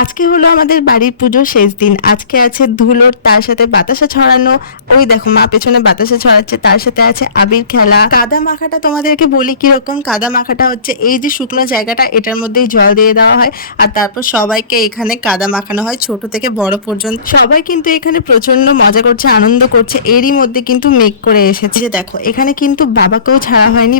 আজকে হলো আমাদের বাড়ির পুজোর শেষ দিন। আজকে আছে ধুলোর, তার সাথে বাতাসা ছড়ানো। ওই দেখো মা পেছনে বাতাসা ছড়াচ্ছে, তার সাথে আছে আবির খেলা। কাদা মাখাটা তোমাদেরকে বলি কিরকম। কাদা মাখাটা হচ্ছে এই যে শুকনো জায়গাটা, এটার মধ্যেই জল দিয়ে দেওয়া হয় আর তারপর সবাইকে এখানে কাদা মাখানো হয়, ছোট থেকে বড় পর্যন্ত। সবাই কিন্তু এখানে প্রচন্ড মজা করছে, আনন্দ করছে। এরই মধ্যে কিন্তু মেঘ করে এসেছে। যে দেখো এখানে কিন্তু বাবাকেও ছাড়া হয়নি,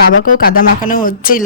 বাবাকেও কাদা মাখানো হচ্ছিল,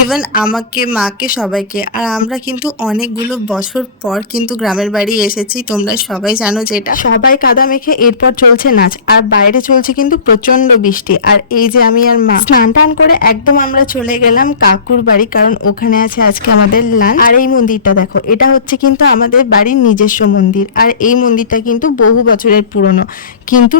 ইভেন আমাকে, মাকে, সবাইকে। আর আমরা কিন্তু অনেকগুলো বছর পর কিন্তু গ্রামের বাড়ি এসেছি, তোমরা সবাই জানো যেটা। সবাই কাদা মেখে এরপর চলছে নাচ, আর বাইরে চলছে কিন্তু প্রচন্ড বৃষ্টি। আর এই যে আমি আর মা স্নান টান করে একদম আমরা চলে গেলাম কাকুর বাড়ি, কারণ ওখানে আছে আজকে আমাদের লাঞ্চ। আর এই মন্দিরটা দেখো, এটা হচ্ছে কিন্তু আমাদের বাড়ির নিজস্ব মন্দির। আর এই মন্দিরটা কিন্তু বহু বছরের পুরনো, কিন্তু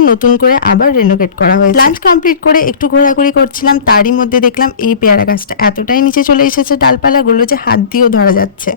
নতুন করে আবার রেনোভেট করা হয়েছে। লাঞ্চ কমপ্লিট করে একটু ঘোরাঘুরি করছিলাম, তারই মধ্যে দেখলাম এই পেয়ারা গাছটা এতটাই নিচে চলে এসেছে ডালপালাগুলো যে হাত দিয়েও ধরা যাচ্ছে।